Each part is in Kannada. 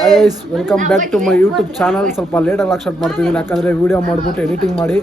Guys welcome back to my YouTube channel. ಸ್ವಲ್ಪ ಲೇಟಾಗಿ ಸ್ಟಾರ್ಟ್ ಮಾಡ್ತಿದ್ದೀನಿ, ಯಾಕಂದರೆ ವೀಡಿಯೋ ಮಾಡಿಬಿಟ್ಟು ಎಡಿಟಿಂಗ್ ಮಾಡಿ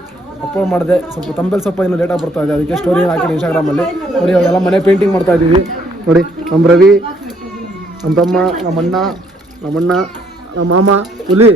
ಅಪ್ಲೋಡ್ ಮಾಡಿದೆ. ಸ್ವಲ್ಪ ತಂಬೆಲ್ ಸ್ವಲ್ಪ ಇನ್ನೂ ಲೇಟಾಗಿ ಬರ್ತಾ ಇದೆ, ಅದಕ್ಕೆ ಸ್ಟೋರಿ ಹಾಕಿದೆ ಇನ್ಸ್ಟಾಗ್ರಾಮಲ್ಲಿ. ನೋಡಿ ಅವೆಲ್ಲ ಮನೆ ಪೇಂಟಿಂಗ್ ಮಾಡ್ತಾ ಇದ್ದೀವಿ. ನೋಡಿ ನಮ್ಮ ರವಿ, ನಮ್ಮ ತಮ್ಮ, ನಮ್ಮಣ್ಣ, ನಮ್ಮ ಮಾಮ, ಹುಲಿ,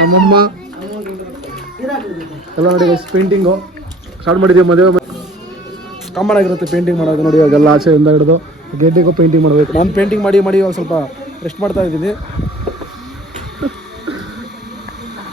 ನಮ್ಮಮ್ಮ ಎಲ್ಲ ನೋಡಿ ಗೈಸ್ ಪೇಂಟಿಂಗು ಸ್ಟಾರ್ಟ್ ಮಾಡಿದ್ದೀವಿ. ಮದುವೆ ಕಾಮನ್ ಆಗಿರುತ್ತೆ ಪೇಂಟಿಂಗ್ ಮಾಡೋದು. ನೋಡಿ ಅವಾಗೆಲ್ಲ ಆಚೆಯಿಂದ ಹಿಡಿದು ಗೇಟಿಗೂ ಪೇಂಟಿಂಗ್ ಮಾಡಬೇಕು. ನಾನು ಪೇಂಟಿಂಗ್ ಮಾಡಿ ಇವಾಗ ಸ್ವಲ್ಪ ರೆಸ್ಟ್ ಮಾಡ್ತಾ ಇದ್ದೀನಿ.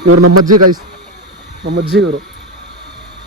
ಇವರು ನಮ್ಮ ಅಜ್ಜಿ ಗೈಸ್, ನಮ್ಮ ಅಜ್ಜಿ ಇವರು.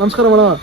ನಮಸ್ಕಾರ ಮೇಡಮ್.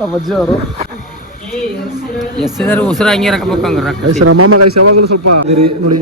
ನಮ್ಮ ಅಜ್ಜಿ ಅವರು ನಮ್ಮ ಮಾಮ ಗೈಸ್ ಯಾವಾಗಲೂ ಸ್ವಲ್ಪ ನೋಡಿ.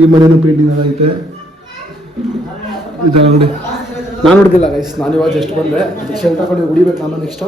ಈ ಮನೇನು ಪೇಂಟಿಂಗ್ ಆಗೈತೆ ಇದೆಲ್ಲ ನೋಡಿ. ನಾನು ಹೊಡೆದಿಲ್ಲ ಗೈಸ್, ನಾನು ಇವಾಗ ಜಸ್ಟ್ ಬಂದೆ. ಅದಕ್ಕೆ ಶೆಲ್ಟ್ ಹಾಕೊಂಡು ಹೊಡಿಬೇಕು ನಾನು ನೆಕ್ಸ್ಟು.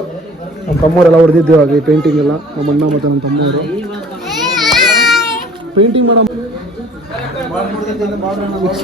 ನಮ್ಮ ತಮ್ಮವರೆಲ್ಲ ಹೊಡೆದಿದ್ದು ಇವಾಗ ಈ ಪೇಂಟಿಂಗ್ ಎಲ್ಲ. ನಮ್ಮ ಅಣ್ಣ ಮತ್ತು ನಮ್ಮ ತಮ್ಮವರು ಪೇಂಟಿಂಗ್ ಮಾಡೋ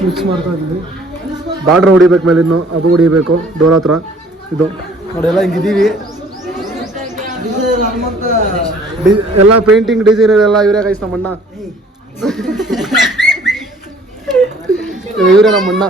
ಮಿಕ್ಸ್ ಮಾಡ್ತಾ ಇದ್ದೀವಿ. ಬಾರ್ಡ್ರ್ ಹೊಡಿಬೇಕು ಮೇಲಿನ್ನು, ಅದು ಹೊಡಿಬೇಕು ಡೋರ್ ಹತ್ರ. ಇದು ನೋಡಿ ಎಲ್ಲ ಹಿಂಗಿದ್ದೀವಿ. ಎಲ್ಲ ಪೇಂಟಿಂಗ್ ಡಿಸೈನರ್ ಎಲ್ಲ ಇವರೇ ಗೈಸ್. ನಮ್ಮಣ್ಣ ಇವರೇ ನಮ್ಮಣ್ಣ.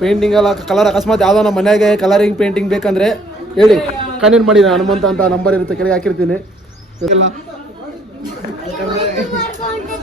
ಪೇಂಟಿಂಗ್ ಎಲ್ಲ ಕಲರ್ ಅಕಸ್ಮಾತ್ ಯಾವುದೋ ನಮ್ಮ ಮನೆಗೆ ಕಲರಿಂಗ್ ಪೇಂಟಿಂಗ್ ಬೇಕಂದರೆ ಹೇಳಿ, ಕನೆಕ್ಟ್ ಮಾಡಿ. ಹನುಮಂತ ಅಂತ ನಂಬರ್ ಇರುತ್ತೆ, ಕೆಳಗೆ ಹಾಕಿರ್ತೀನಿ. ಎಲ್ಲ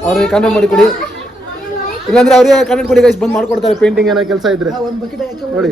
ಅವ್ರಿಗೆ ಕನೆಕ್ಟ್ ಮಾಡಿ ಕೊಡಿ, ಇಲ್ಲಾಂದರೆ ಅವ್ರಿಗೆ ಕನೆಕ್ಟ್ ಕೊಡಿ ಗೈಸ್, ಬಂದು ಮಾಡ್ಕೊಡ್ತಾರೆ ಪೇಂಟಿಂಗ್ ಏನೋ ಕೆಲಸ ಇದ್ರೆ. ನೋಡಿ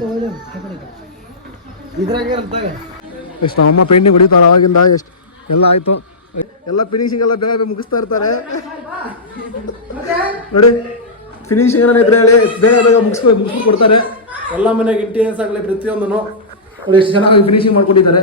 ಎಷ್ಟು ಅಮ್ಮ ಪೇಂಟಿಂಗ್ ಹೊಡಿತಾರೆ ಅವಾಗಿಂದ. ಎಷ್ಟು ಎಲ್ಲ ಆಯಿತು, ಎಲ್ಲ ಫಿನಿಶಿಂಗ್ ಎಲ್ಲ ಬೇಗ ಮುಗಿಸ್ತಾ ಇರ್ತಾರೆ. ನೋಡಿ ಫಿನಿಶಿಂಗ್ ಏನೋ ಇದ್ರೆ ಹೇಳಿ, ಬೇಗ ಮುಗಿಸ್ಬಿಟ್ಟು ಕೊಡ್ತಾರೆ. ಎಲ್ಲ ಮನೆಗೆ ಇಂಟೀರಿಯರ್ಸ್ ಆಗಲಿ ಪ್ರತಿಯೊಂದೂ ನೋಡಿ ಎಷ್ಟು ಚೆನ್ನಾಗಿ ಫಿನಿಶಿಂಗ್ ಮಾಡ್ಕೊಂಡಿದ್ದಾರೆ.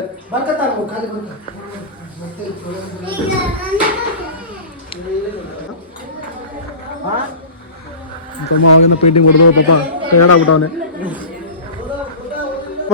ತಮ್ಮ ಅವಾಗಿಂದ ಪೇಂಟಿಂಗ್ ಹೊಡೆದು ಪಾಪ ಟಯರ್ಡ್ ಆಗ್ಬಿಟ್ಟವನೆ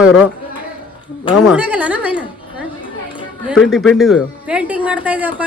ಇವರು. ರಾಮ ಪೇಂಟಿಂಗ್ ಮಾಡ್ತಾ ಇದ್ದೀವಪ್ಪ.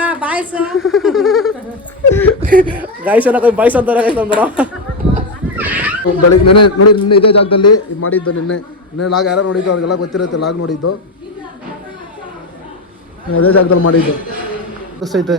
ಗಾಯ್ಸ್ ಬಾಯ್ಸ್ ಅಂತಾರೆ. ಬೆಳಿಗ್ಗೆ ನೆನೆ ನೋಡಿ, ನಿನ್ನೆ ಇದೇ ಜಾಗದಲ್ಲಿ ಇದು ಮಾಡಿದ್ದು. ನಿನ್ನೆ ಲಾಗ್ ಯಾರು ನೋಡಿದ್ದು ಅವ್ರಿಗೆಲ್ಲ ಗೊತ್ತಿರುತ್ತೆ. ಲಾಗ್ ನೋಡಿದ್ದು ಅದೇ ಜಾಗದಲ್ಲಿ ಮಾಡಿದ್ದು. ಐತೆ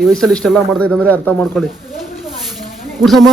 ಈ ವಯಸ್ಸಲ್ಲಿ ಇಷ್ಟೆಲ್ಲ ಮಾಡ್ತಾ ಇದ್ದಂದ್ರೆ ಅರ್ಥ ಮಾಡ್ಕೊಳ್ಳಿ. ಕೂಡ್ಸಮ್ಮ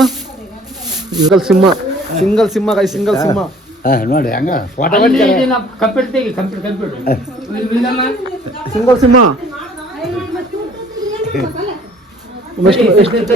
ಸಿಂಗಲ್ ಸಿಂಹ ಗಾಯ್, ಸಿಂಗಲ್ ಸಿಂಹ ನೋಡಿ. ಹಂಗ ಸಿಂಗಲ್ ಸಿಂಹ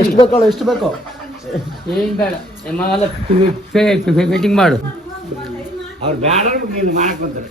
ಎಷ್ಟು ಬೇಕಲ್ಲ, ಎಷ್ಟು ಬೇಕೋ ಫಿಟ್ಟಿಂಗ್ ಮಾಡು. ಅವ್ರು ಬೇಡ ನೀನು ಮಾಡಕ್ಕೆ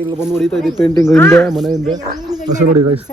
ಇಲ್ಲಿ ಬಂದು ಹೊಡಿತಾ ಇದ್ದೀವಿ ಪೇಂಟಿಂಗ್. ಹಿಂದೆ ಮನೆ ಹಿಂದೆ ಹಸು ನೋಡಿ ಗೈಸ್,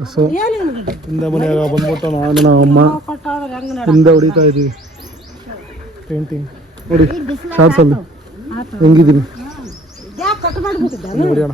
ಹಸು ಹಿಂದೆ ಮನೆಯಾಗ ಬಂದ್ಬಿಟ್ಟು ನಾನು ನಮ್ಮ ಅಮ್ಮ ಹಿಂದೆ ಹೊಡಿತಾ ಇದ್ದೀವಿ ಪೇಂಟಿಂಗ್. ನೋಡಿ ಶಾರ್ಟ್ಸಲ್ಲಿ ಹೆಂಗಿದ್ದೀನಿ ಹೊಡಿಯೋಣ.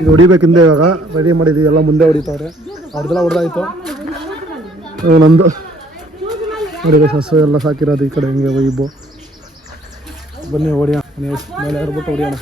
ಇದು ಹೊಡಿಬೇಕು ಹಿಂದೆ. ಇವಾಗ ರೆಡಿ ಮಾಡಿದ್ದೀವಿ, ಎಲ್ಲ ಮುಂದೆ ಹೊಡಿತಾವ್ರೆ. ಅವ್ರದ್ದೆಲ್ಲ ಹೊಡೆದಾಯ್ತು. ನಂದು ನೋಡಿ ಗೈಸ್, ಹಸು ಎಲ್ಲ ಸಾಕಿರೋದು ಈ ಕಡೆ ಹಿಂಗೆ ವೈಬು. ಬನ್ನಿ ಹೊಡಿಯೋಣ, ಮೇಲೆ ಏರ್ಬಿಟ್ಟು ಹೊಡಿಯೋಣ.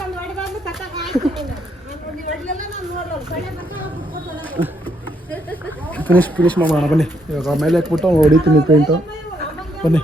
ಫಿನಿಶ್ ಮಾಡೋಣ ಬನ್ನಿ. ಇವಾಗ ಮೇಲೆ ಹಾಕ್ಬಿಟ್ಟು ಹೊಡಿತೀನಿ ಪೇಂಟು. ಬನ್ನಿ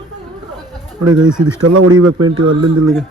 ನೋಡಿ ಗೈಸ್, ಇದಿಷ್ಟೆಲ್ಲ ಹೊಡಿಬೇಕು ಪೇಂಟ್ ಅಲ್ಲಿಂದ ಇಲ್ಲಿಗೆ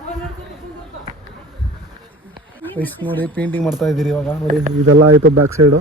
ಗೈಸ್. ನೋಡಿ ಪೇಂಟಿಂಗ್ ಮಾಡ್ತಾ ಇದ್ದೀರಿ ಇವಾಗ. ನೋಡಿ ಇದೆಲ್ಲ ಆಯಿತು ಬ್ಯಾಕ್ ಸೈಡು.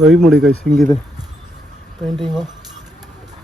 ವೈಬ್ ನೋಡಿ ಗೈಸ್, ಹಿಂಗಿದೆ ಪೇಂಟಿಂಗು.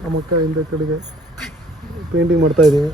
ನಮ್ಮ ಅಕ್ಕ ಹಿಂದೆ ಕಡೆಗೆ ಪೇಂಟಿಂಗ್ ಮಾಡ್ತಾ ಇದ್ದೀವಿ.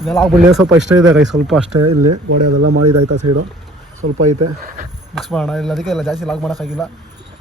ಇದೆಲ್ಲ ಆಗ್ಬಿಡಲಿ ಸ್ವಲ್ಪ ಇಷ್ಟ ಇದೆ ಗೈಸ್, ಸ್ವಲ್ಪ ಅಷ್ಟೇ. ಇಲ್ಲಿ ಗೋಡೆ ಅದೆಲ್ಲ ಮಾಡಿದಾಯ್ತಾ ಸೈಡು ಸ್ವಲ್ಪ ಐತೆ. ಮುಗಿಸ್ ಮಾಡೋಣ. ಇಲ್ಲ ಅದಕ್ಕೆ ಎಲ್ಲ ಜಾಸ್ತಿ ಲಾಗ್ ಮಾಡೋಕ್ಕಾಗಿಲ್ಲ.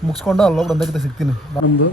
ಮುಗಿಸ್ಕೊಂಡು ಅಲ್ಲಿ ಹೋಗಿ ಒಂದಕ್ಕೆ ಸಿಗ್ತೀನಿ. ನಮ್ಮದು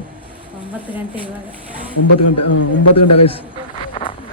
9 ಗಂಟೆ ಗೈಸ್.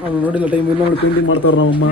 ಅದು ನೋಡಿಲ್ಲ ಟೈಮ್. ಇಲ್ಲ ನೋಡಿ ಪೇಂಟಿಂಗ್ ಮಾಡ್ತಾವ್ರು ನಮ್ಮಮ್ಮ.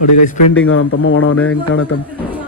ನೋಡಿ ಗೈಸ್ ಪೇಂಟಿಂಗ್ ನಮ್ಮ ತಮ್ಮ ಮಾಡೋನೆ. ಹೆಂಗೆ ಕಾಣುತ್ತೆ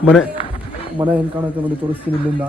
ಮನೆ ಹೆಂಗೆ ಕಾಣುತ್ತೆ ನೋಡಿ, ತೋರಿಸ್ತೀನಿ. ಇಲ್ಲಿಂದ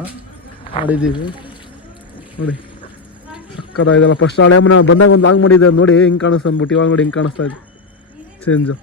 ಮಾಡಿದ್ದೀವಿ ನೋಡಿ, ಸಕ್ಕದಾಗಿದೆಲ್ಲ. ಫಸ್ಟ್ ಹಳೆ ಮನೆ ಬಂದಾಗ ಒಂದು ಲಾಗ್ ಮಾಡಿದ್ದೆ ನೋಡಿ, ಹೆಂಗೆ ಕಾಣಿಸ್ತಾ ಅಂದ್ಬಿಟ್ಟು. ಇವಾಗ ನೋಡಿ ಹೆಂಗೆ ಕಾಣಿಸ್ತಾ ಇದೆ ಚೇಂಜು.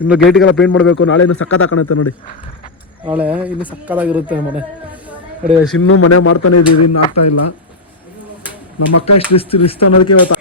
ಇನ್ನು ಗೇಟಿಗೆಲ್ಲ ಪೇಂಟ್ ಮಾಡಬೇಕು. ನಾಳೆ ಇನ್ನೂ ಸಕ್ಕತ್ತಾಗಿ ಕಾಣುತ್ತೆ ನೋಡಿ. ನಾಳೆ ಇನ್ನೂ ಸಕ್ಕತ್ತಾಗಿರುತ್ತೆ ಮನೆ. ನೋಡಿ ಇನ್ನೂ ಮನೆ ಮಾಡ್ತಾನೆ ಇದ್ದೀವಿ, ಇನ್ನು ಆಗ್ತಾ ಇಲ್ಲ. ನಮ್ಮ ಅಕ್ಕ ಎಷ್ಟು ರಿಸ್ಕ್ ಅನ್ನೋದಕ್ಕೆ ಇವತ್ತು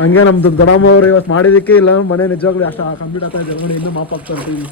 ಹಂಗೆ ನಮ್ಮದು ದೊಡ್ಡಮ್ಮ ಅವರು ಇವತ್ತು ಮಾಡಿದ್ದಕ್ಕೆ ಇಲ್ಲ ಮನೆ ನಿಜವಾಗ್ಲೂ ಅಷ್ಟು ಕಂಪ್ಲೀಟ್ ಆಗ್ತಾ ಇದೆ ನೋಡಿ. ಇನ್ನೂ ಮಾಪ್ ಆಗ್ತಾ ಇರ್ತೀವಿ.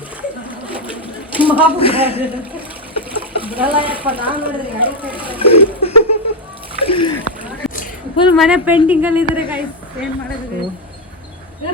ಫುಲ್ ಮನೆ ಪೇಂಟಿಂಗ್ ಅಲ್ಲಿ ಇದ್ರೆ ಗೈಸ್ ಏನ್ ಮಾಡೋದು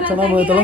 ಚೆನ್ನಾಗಿ ಬಂದೈತಲ್ಲ.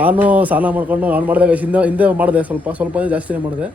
ನಾನು ಸ್ನಾನ ಮಾಡ್ಕೊಂಡು ನಾನು ಮಾಡಿದೆ ಗೈಸ್. ಹಿಂದೆ ಮಾಡಿದೆ, ಸ್ವಲ್ಪ ಜಾಸ್ತಿನೇ ಮಾಡಿದೆ.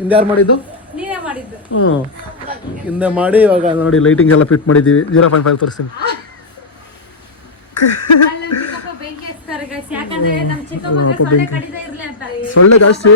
ಹಿಂದೆ ಯಾರು ಮಾಡಿದ್ದು? ನೀವೇ ಮಾಡಿದ್ದು. ಹ್ಞೂ, ಹಿಂದೆ ಮಾಡಿ ಇವಾಗ ನೋಡಿ ಲೈಟಿಂಗ್ ಎಲ್ಲ ಫಿಟ್ ಮಾಡಿದ್ದೀವಿ. 0.5 ತೋರಿಸ್ತೀನಿ. ಅಲ್ಲಿ ಚಿಕ್ಕಪ್ಪ ಬೆಂಕಿ ಹಚ್ತಾರೆ ಗೈಸ್, ಯಾಕಂದ್ರೆ ನಮ್ಮ ಚಿಕ್ಕಮ್ಮಗೆ ಸೊಳ್ಳೆ ಕಡಿದೇ ಇರ್ಲಿ ಅಂತ. ಸೊಳ್ಳೆ ಜಾಸ್ತಿ,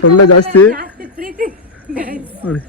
ಸೊಳ್ಳೆ ಜಾಸ್ತಿ ಜಾಸ್ತಿ ಪ್ರೀತಿ ಗೈಸ್. ನೋಡಿ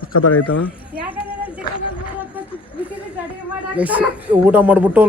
ಸಖತ್ತಾಗೈತಲ್ಲ. ಯಾಕಂದ್ರೆ ನಮ್ಮ ಚಿಕ್ಕಮ್ಮ 3 ಬಿಸಿಲು ಅಡಿಗೆ ಮಾಡಿ ಗೈಸ್ ಊಟ ಮಾಡಿಬಿಟ್ಟು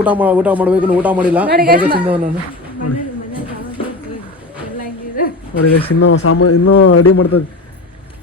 ಊಟ ಮಾಡಬೇಕು. ಊಟ ಮಾಡಿಲ್ಲ, ಬೆಳಗ್ಗೆ ತಿಂದವ ನಾನು. ನೋಡಿ ಗೈಸ್ ಇನ್ನೂ ರೆಡಿ ಮಾಡ್ತದೆ.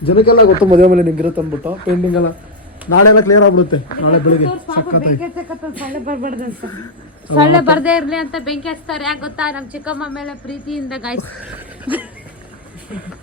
ಜನಕ್ಕೆಲ್ಲ ಗೊತ್ತು ಮದುವೆ ಮೇಲೆ ನಿಂಗಿರುತ್ತೆ ಅಂದ್ಬಿಟ್ಟು ಪೇಂಟಿಂಗ್ ಎಲ್ಲ ನಾಳೆ ಎಲ್ಲ ಕ್ಲಿಯರ್ ಆಗ್ಬಿಡುತ್ತೆ. ನಾಳೆ ಬೆಳಿಗ್ಗೆ ಸಖತ್ತಾಗಿ. ಸೊಳ್ಳೆ ಬರ್ಬಾರ್ದು ಅಂತ, ಸೊಳ್ಳೆ ಬರ್ದೇ ಇರ್ಲಿ ಅಂತ ಬೆಂಕಿ ಹಚ್ತಾರೆ. ಯಾಕೆ ಗೊತ್ತಾ? ನಮ್ಮ ಚಿಕ್ಕಮ್ಮ ಮೇಲೆ ಪ್ರೀತಿಯಿಂದ ಗಾಯ್ಸ್.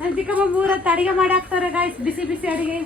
ನಮ್ಮ ಚಿಕ್ಕಮ್ಮ 3 ಹೊತ್ತು ಅಡಿಗೆ ಮಾಡಿ ಹಾಕ್ತಾರೆ ಗಾಯ್ಸ್, ಬಿಸಿ ಬಿಸಿ ಅಡಿಗೆ.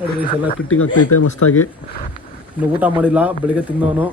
ನೋಡಿ ಗೈಸ್ ಎಲ್ಲ ಫಿಟ್ಟಿಂಗ್ ಆಗ್ತೈತೆ ಮಸ್ತಾಗಿ. ಇನ್ನು ಊಟ ಮಾಡಿಲ್ಲ, ಬೆಳಿಗ್ಗೆ ತಿನ್ನೋನು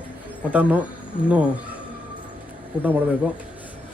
ಮಟನ್ನು. ಇನ್ನೂ ಊಟ ಮಾಡಬೇಕು.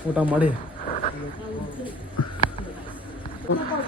ಊಟ ಮಾಡಿ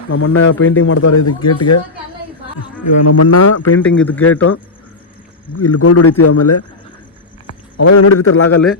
ನಮ್ಮಣ್ಣ ಪೇಂಟಿಂಗ್ ಮಾಡ್ತಾರೆ ಇದು ಗೇಟ್ಗೆ. ಇವಾಗ ನಮ್ಮಣ್ಣ ಪೇಂಟಿಂಗ್ ಇದು ಗೇಟು. ಇಲ್ಲಿ ಗೋಲ್ಡ್ ಹೊಡಿತೀವಿ. ಆಮೇಲೆ ಅವಾಗ ನೋಡಿರ್ತಾರೆ ಲಾಗಲ್ಲಿ.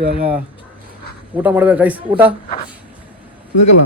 ಇವಾಗ ಊಟ ಮಾಡ್ಬೇಕು ಗೈಸ್. ಊಟ ಇದಕ್ಕಲ್ಲ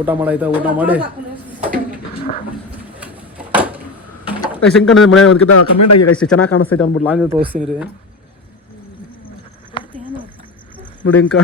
ಊಟ ಮಾಡಾಯ್ತಾ? ಊಟ ಮಾಡಿ ಗೈಸ್ ಹೆಂಗೆ ಕಾಣಿದೆ ಮನೆ ಒಂದ್ಕಿಂತ ಕಮೆಂಟ್ ಆಗಿ ಗೈಸ್ ಚೆನ್ನಾಗಿ ಕಾಣಿಸ್ತೈತೆ ಅಂದ್ಬಿಟ್ಟು ಲಾಂಗ್ ತೋರಿಸ್ತೀನಿ ರೀ. ನೋಡಿ ಹೆಂಗೆ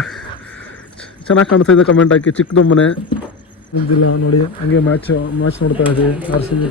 ಚೆನ್ನಾಗಿ ಕಾಣಿಸ್ತೈತೆ ಕಮೆಂಟ್ ಹಾಕಿ. ಚಿಕ್ಕದು ಮನೆ ನಿಂತಿಲ್ಲ ನೋಡಿ. ಹಂಗೆ ಮ್ಯಾಚ್ ನೋಡ್ತಾ ಇದ್ದೀವಿ. RCB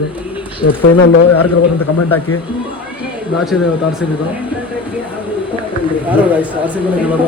ಇವತ್ತು ಫೈನಲ್ಲು. ಯಾರು ಗೆಲ್ಬೋದಂತ ಕಮೆಂಟ್ ಹಾಕಿ. ಮ್ಯಾಚ್ ಇದೆ ಇವತ್ತು RCB. ಯಾರು ಗೈಸ್ RCB ಗೆಲ್ಲೋದು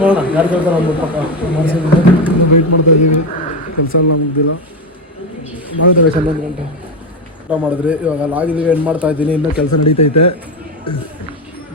ನೋಡೋಣ, ಯಾರು ಗೆಲ್ತಾರೆ ಅಂದ್ಬಿಟ್ಟು ಪಕ್ಕ RCB ವೆಯ್ಟ್ ಮಾಡ್ತಾ ಇದ್ದೀವಿ. ಕೆಲಸ ಎಲ್ಲ ಮುಗ್ದಿಲ್ಲ, ಮಾಡಿದೆ ಗೈಸ್ 11 ಗಂಟೆ ಊಟ ಮಾಡಿದ್ರಿ. ಇವಾಗ ಲಾಗಿದ್ದೀವಿ, ಏನು ಮಾಡ್ತಾ ಇದ್ದೀನಿ. ಇನ್ನೂ ಕೆಲಸ ನಡೀತೈತೆ.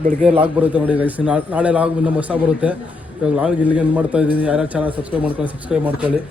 ಬೆಳಗ್ಗೆ ಲಾಗ್ ಬರುತ್ತೆ ನೋಡಿ ಗೈಸ್. ನಾಳೆ ಲಾಗ್ ಇನ್ನೂ ಮಸ್ತಾಗಿ ಬರುತ್ತೆ. ಇವಾಗ ಲಾಗ್ ಇಲ್ಲಿಗೆ ಏನು ಮಾಡ್ತಾ ಇದ್ದೀನಿ. ಯಾರ್ಯಾರು ಚಾನಲ್ ಸಬ್ಸ್ಕ್ರೈಬ್ ಮಾಡ್ಕೊಳ್ಳಿ.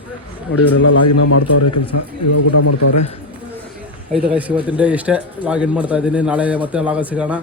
ನೋಡಿ ಇವರೆಲ್ಲ ಲಾಗಿನ ಮಾಡ್ತಾವ್ರೆ ಕೆಲಸ. ಇವಾಗ ಊಟ ಮಾಡ್ತಾವ್ರೆ. ಆಯ್ತು ಗೈಸ್ ಇವತ್ತಿನ ಡೇ ಇಷ್ಟೇ. ಲಾಗ್ ಏನು ಮಾಡ್ತಾ ಇದ್ದೀನಿ. ನಾಳೆ ಮತ್ತೆ ಲಾಗ ಸಿಗೋಣ.